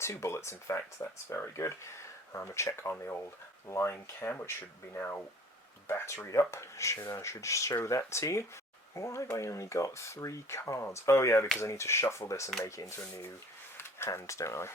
2 bullets, in fact. That's very good. I'm going to check on the old line cam, which should be now batteried up. Should show that to you. Why have I only got 3 cards? Oh yeah, because I need to shuffle this and make it into a new hand, don't I?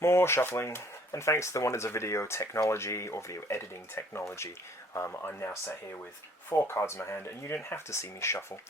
More shuffling. And thanks to the wonders of video technology, or video editing technology, I'm now sat here with 4 cards in my hand, and you don't have to see me shuffle.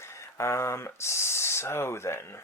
So then,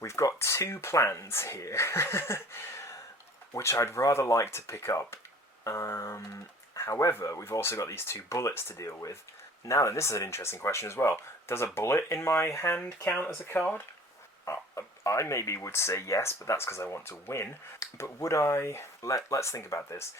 we've got 2 plans here, which I'd rather like to pick up. However, we've also got these 2 bullets to deal with. Now then, this is an interesting question as well. Does a bullet in my hand count as a card? I maybe would say yes, but that's because I want to win. But would I... Let's think about this.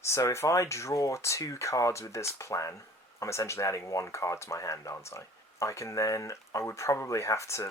So if I draw 2 cards with this plan, I'm essentially adding 1 card to my hand, aren't I? I can then... I would probably have to...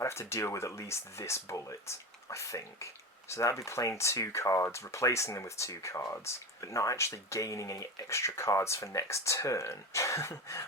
I'd have to deal with at least this bullet, I think. So that would be playing 2 cards, replacing them with 2 cards, but not actually gaining any extra cards for next turn.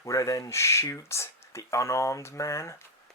Would I then shoot the unarmed man?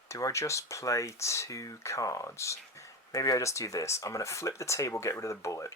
Do I just play 2 cards? Maybe I just do this. I'm going to flip the table, get rid of the bullet.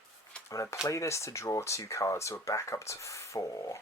I'm going to play this to draw 2 cards, so we're back up to 4.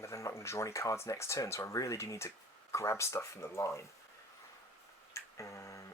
But then I'm not going to draw any cards next turn, so I really do need to grab stuff from the line.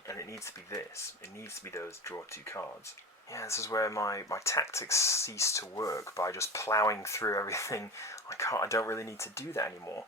And it needs to be this. It needs to be those draw 2 cards. Yeah, this is where my tactics cease to work, by just ploughing through everything. I don't really need to do that anymore.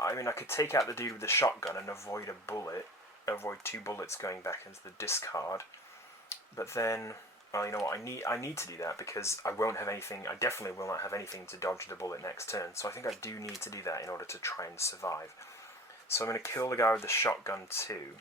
I mean, I could take out the dude with the shotgun and avoid a bullet, avoid 2 bullets going back into the discard. But then, well, you know what, I need to do that because I won't have anything, I definitely will not have anything to dodge the bullet next turn. So I think I do need to do that in order to try and survive. So I'm going to kill the guy with the shotgun too.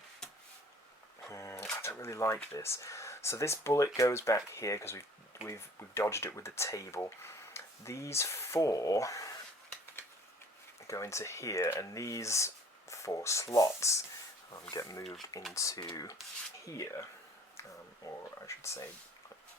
I don't really like this. So this bullet goes back here because we've dodged it with the table. These 4 go into here, and these 4 slots get moved into here, or I should say,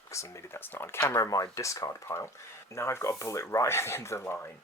because maybe that's not on camera, my discard pile. Now I've got a bullet right at the end of the line,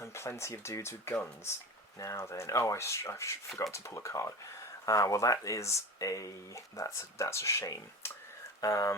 and plenty of dudes with guns. Now then, oh, I forgot to pull a card. Well, that's a shame.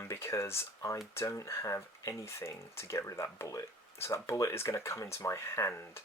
because I don't have anything to get rid of that bullet. So that bullet is going to come into my hand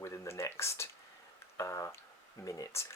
within the next minute.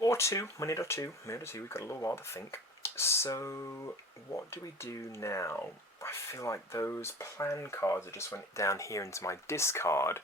Or two, minute or two, we've got a little while to think. So, what do we do now? I feel like those plan cards that just went down here into my discard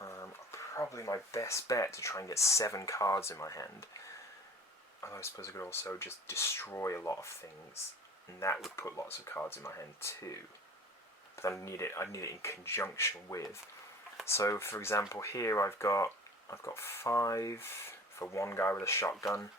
are probably my best bet to try and get 7 cards in my hand. I suppose I could also just destroy a lot of things, and that would put lots of cards in my hand too. But I need it in conjunction with. So, for example, here I've got 5 for one guy with a shotgun,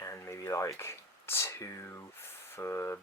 and maybe like 2 for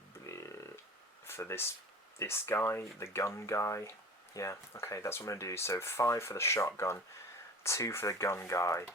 this guy, the gun guy. Yeah, okay, that's what I'm gonna do. So 5 for the shotgun, 2 for the gun guy.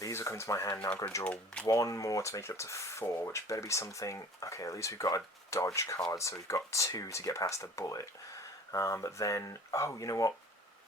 These will come to my hand now. I've got to draw 1 more to make it up to 4, which better be something. Okay, at least we've got a dodge card, so we've got 2 to get past a bullet. But then, oh, you know what?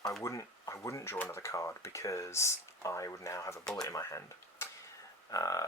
I wouldn't draw another card because I would now have a bullet in my hand.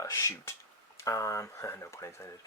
Shoot. No pun intended.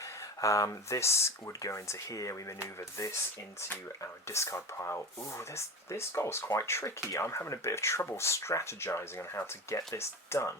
This would go into here. We maneuver this into our discard pile. Ooh, this goal's quite tricky. I'm having a bit of trouble strategizing on how to get this done.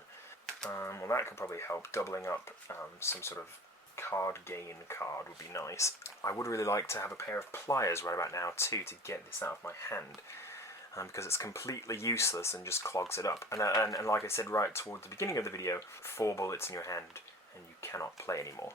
Well, that could probably help. Doubling up some sort of card gain card would be nice. I would really like to have a pair of pliers right about now too to get this out of my hand. Because it's completely useless and just clogs it up. And like I said right towards the beginning of the video, 4 bullets in your hand and you cannot play anymore.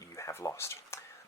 You have lost.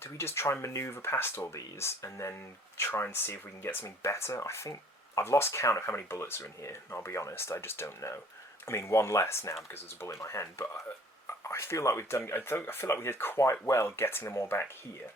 Do we just try and maneuver past all these and then try and see if we can get something better? I think I've lost count of how many bullets are in here, and I'll be honest, I just don't know. I mean, 1 less now because there's a bullet in my hand, but I feel like we've done. I feel like we did quite well getting them all back here,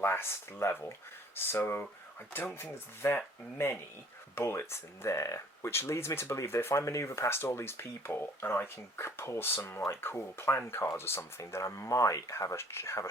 last level. So I don't think there's that many bullets in there, which leads me to believe that if I maneuver past all these people and I can pull some like cool plan cards or something, then I might have a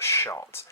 shot.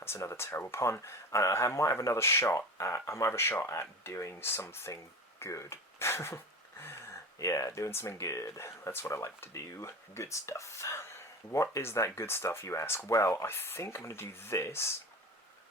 That's another terrible pun. I might have another shot. I might have a shot at doing something good. Yeah, doing something good. That's what I like to do. Good stuff. What is that good stuff, you ask? Well, I think I'm going to do this.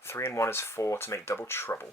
3 and 1 is 4 to make double trouble.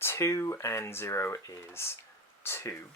2 and 0 is 2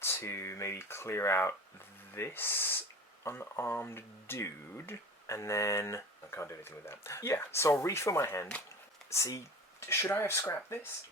to maybe clear out this unarmed dude. And then I can't do anything with that. Yeah, so I'll refill my hand. See, should I have scrapped this?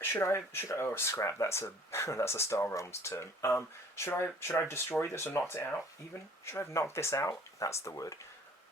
Should I? Oh, scrap. That's a Star Realms term. Should I have destroyed this or knocked it out? Even should I have knocked this out? That's the word.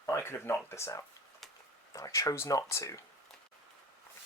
I could have knocked this out. I chose not to,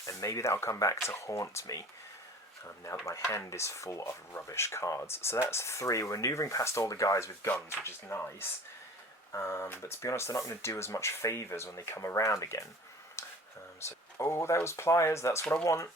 and maybe that'll come back to haunt me now that my hand is full of rubbish cards. So that's 3. We're maneuvering past all the guys with guns, which is nice. But to be honest, they're not going to do as much favours when they come around again. Oh, those pliers. That's what I want.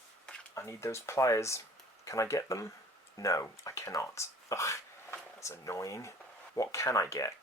I need those pliers. Can I get them? No, I cannot. Ugh, that's annoying. What can I get?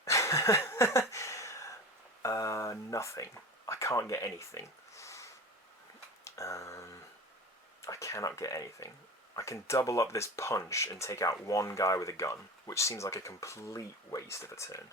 Nothing. I can't get anything. I cannot get anything. I can double up this punch and take out 1 guy with a gun, which seems like a complete waste of a turn.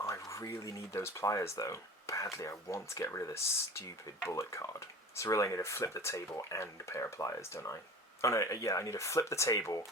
I really need those pliers though. Badly, I want to get rid of this stupid bullet card. So really I need to flip the table and a pair of pliers, don't I? Oh no, yeah, I need to flip the table,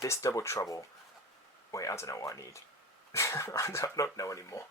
this double trouble. Wait, I don't know what I need. I don't know anymore.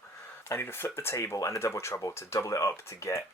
I need to flip the table and a double trouble to double it up to get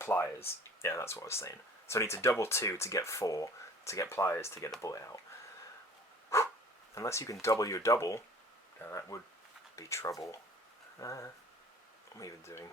pliers. Yeah, that's what I was saying. So I need to double 2 to get 4, to get pliers to get the bullet out. Whew. Unless you can double your double, that would be trouble. What am I even doing?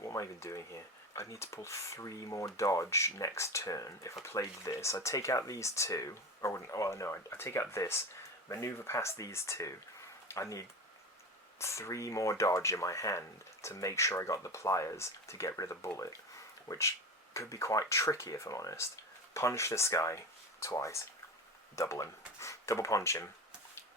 What am I even doing here? I need to pull 3 more dodge next turn. If I played this, I take out these 2. Or wouldn't? Well, no, I take out this, maneuver past these 2. I need 3 more dodge in my hand to make sure I got the pliers to get rid of the bullet, which could be quite tricky if I'm honest. Punch this guy twice, double him, double punch him,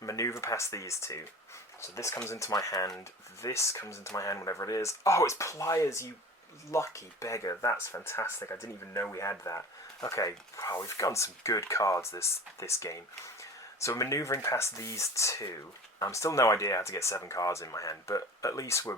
maneuver past these 2. So this comes into my hand, this comes into my hand, whatever it is. Oh, it's pliers, you lucky beggar. That's fantastic. I didn't even know we had that. Okay, wow, we've gotten some good cards this game. So we're manoeuvring past these two. Still no idea how to get 7 cards in my hand, but at least we're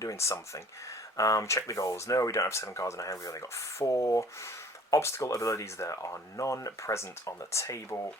doing something. Check the goals. No, we don't have 7 cards in our hand. We only got 4. Obstacle abilities, there are none present on the table.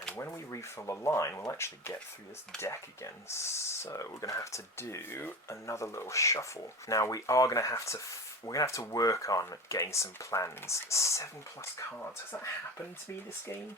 And when we refill the line, we'll actually get through this deck again. So we're going to have to do another little shuffle. Now we are going to have to work on getting some plans. 7+ cards. Has that happened to me this game?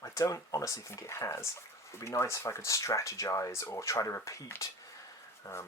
I don't honestly think it has. It would be nice if I could strategize or try to repeat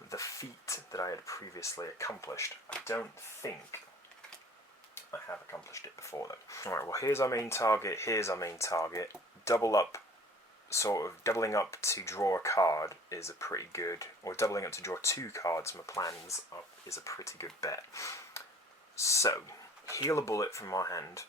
the feat that I had previously accomplished. I don't think I have accomplished it before though. Alright, well here's our main target, here's our main target. Double up, sort of doubling up to draw a card is a pretty good, or doubling up to draw 2 cards from a plans is a pretty good bet. So, heal a bullet from my hand.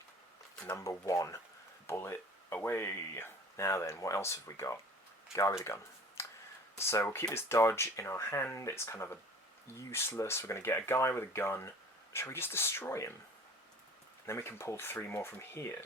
Number 1. Bullet away. Now then, what else have we got? Guy with a gun. So we'll keep this dodge in our hand. It's kind of useless. We're going to get a guy with a gun. Shall we just destroy him? Then we can pull 3 more from here,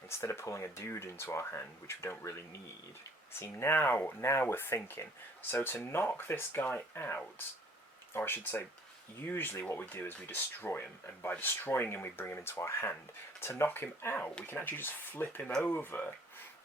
instead of pulling a dude into our hand, which we don't really need. See, now we're thinking. So to knock this guy out, or I should say, usually what we do is we destroy him, and by destroying him we bring him into our hand. To knock him out, we can actually just flip him over,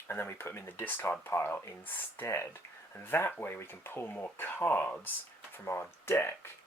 and then we put him in the discard pile instead. And that way we can pull more cards from our deck,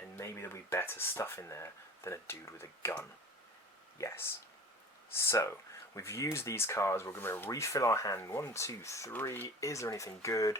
and maybe there'll be better stuff in there than a dude with a gun. Yes. So, we've used these cards, we're going to refill our hand. 1, 2, 3. Is there anything good?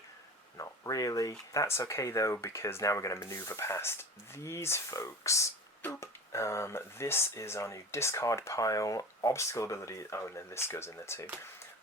Not really. That's okay though, because now we're going to maneuver past these folks. Boop. This is our new discard pile. Obstacle ability. Oh, and then this goes in there too.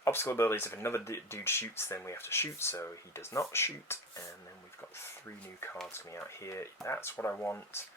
Obstacle abilities, if another dude shoots, then we have to shoot, so he does not shoot. And then we've got 3 new cards coming out here. That's what I want.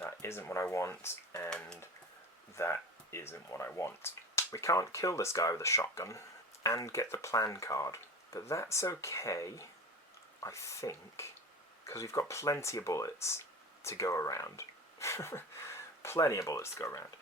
That isn't what I want. And that isn't what I want. We can't kill this guy with a shotgun and get the plan card, but that's okay, I think, because we've got plenty of bullets to go around. Plenty of bullets to go around.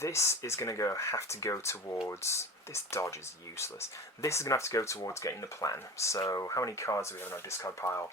This is going to have to go towards... This dodge is useless. This is going to have to go towards getting the plan. So how many cards do we have in our discard pile?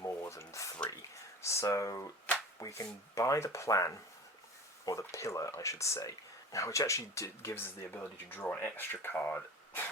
More than 3. So we can buy the plan, or the pillar, I should say, which actually gives us the ability to draw an extra card.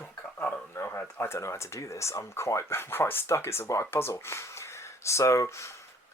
Oh God, I don't know how to do this. I'm quite stuck. It's quite a puzzle. So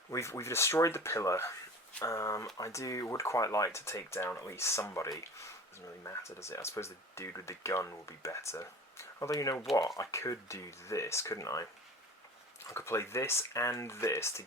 we've destroyed the pillar. I would quite like to take down at least somebody. Doesn't really matter, does it? I suppose the dude with the gun will be better. Although, you know what? I could do this, couldn't I? I could play this and this to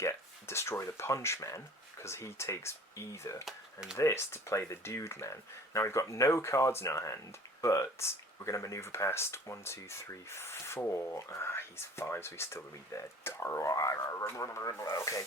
destroy the punch man, because he takes either, and this to play the dude man. Now we've got no cards in our hand, but we're going to maneuver past 1, 2, 3, 4. He's 5, so he's still going to be there. Okay,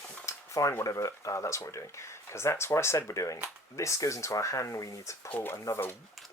fine, whatever. That's what we're doing, because that's what I said we're doing. This goes into our hand. We need to pull another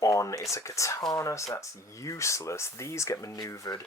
1. It's a katana, so that's useless. These get maneuvered.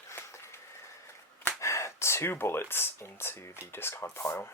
2 bullets into the discard pile.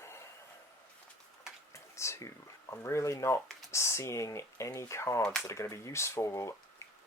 2. I'm really not seeing any cards that are going to be useful.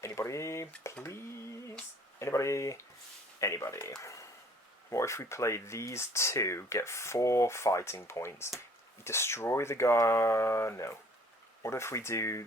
Anybody, please? Anybody? Anybody? What if we play these 2, get 4 fighting points, destroy the guy? No. What if we do...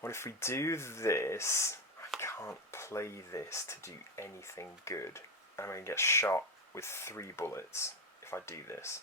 What if we do this? I can't play this to do anything good. I'm going to get shot with 3 bullets if I do this.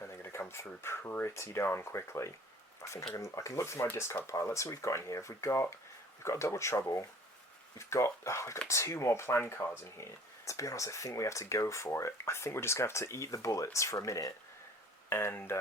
And they're going to come through pretty darn quickly. I think I can look through my discard pile. Let's see what we've got in here. We've got a double trouble. We've got 2 more plan cards in here. To be honest, I think we have to go for it. I think we're just going to have to eat the bullets for a minute and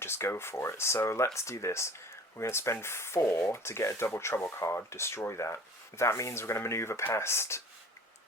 just go for it. So let's do this. We're going to spend 4 to get a double trouble card. Destroy that. That means we're going to maneuver past...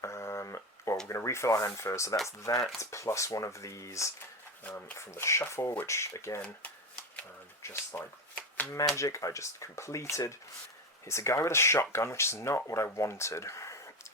well, we're going to refill our hand first. So that's that plus 1 of these from the shuffle, which again, just like magic, I just completed. It's a guy with a shotgun, which is not what I wanted.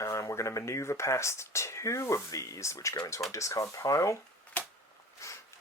We're going to maneuver past 2 of these, which go into our discard pile.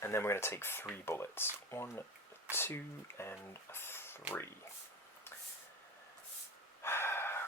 And then we're going to take 3 bullets. 1, 2, and 3.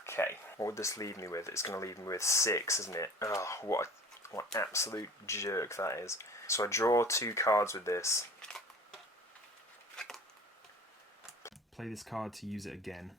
Okay. What would this leave me with? It's going to leave me with 6, isn't it? Oh, what absolute jerk that is. So I draw 2 cards with this. Play this card to use it again.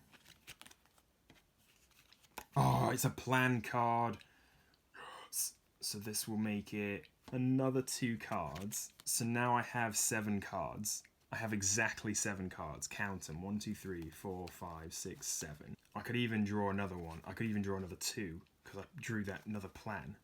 Oh, it's a plan card. So this will make it another 2 cards. So now I have 7 cards. I have exactly 7 cards. Count them. 1, 2, 3, 4, 5, 6, 7. I could even draw another one. I could even draw another 2 because I drew that another plan.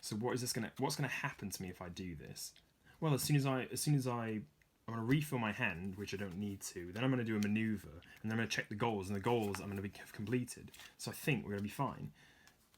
So what's gonna happen to me if I do this? Well, as soon as I'm gonna refill my hand, which I don't need to. Then I'm gonna do a maneuver, and then I'm gonna check the goals, and the goals I'm gonna have completed. So I think we're gonna be fine.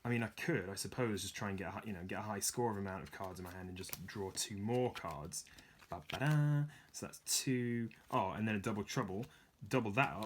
I mean, I suppose, just try and get a high score of amount of cards in my hand and just draw 2 more cards. Ba-ba-da. So that's 2. Oh, and then a double trouble. Double that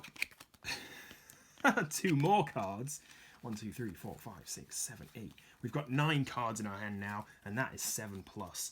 up. 2 more cards. 1, 2, 3, 4, 5, 6, 7, 8. We've got 9 cards in our hand now, and that is 7 plus.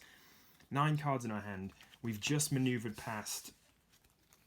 9 cards in our hand. We've just maneuvered past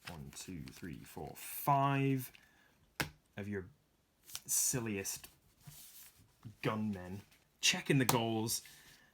1, 2, 3, 4, 5 of your silliest gunmen. Checking the goals.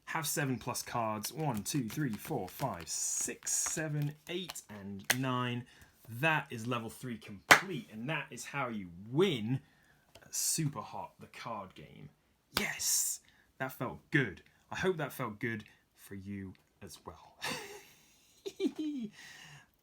Have 7 plus cards. 1, 2, 3, 4, 5, 6, 7, 8, and 9. That is level 3 complete, and that is how you win Superhot, the card game. Yes! That felt good. I hope that felt good for you as well.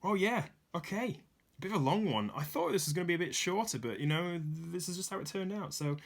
Oh yeah, okay. A bit of a long one. I thought this was going to be a bit shorter, but you know, this is just how it turned out. So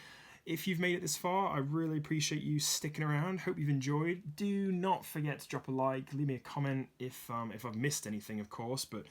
if you've made it this far, I really appreciate you sticking around. Hope you've enjoyed. Do not forget to drop a like, leave me a comment if I've missed anything, of course, but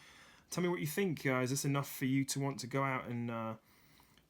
tell me what you think. Is this enough for you to want to go out and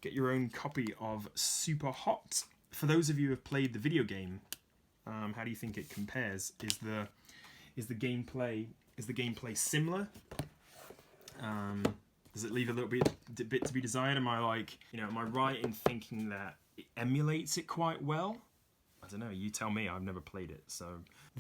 get your own copy of Superhot? For those of you who have played the video game, how do you think it compares? Is the gameplay similar? Does it leave a little bit to be desired? Am I right in thinking that it emulates it quite well? I don't know, you tell me. I've never played it. So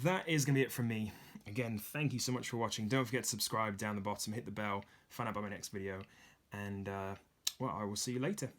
that is going to be it from me. Again, thank you so much for watching. Don't forget to subscribe down the bottom, hit the bell, find out about my next video, and well, I will see you later.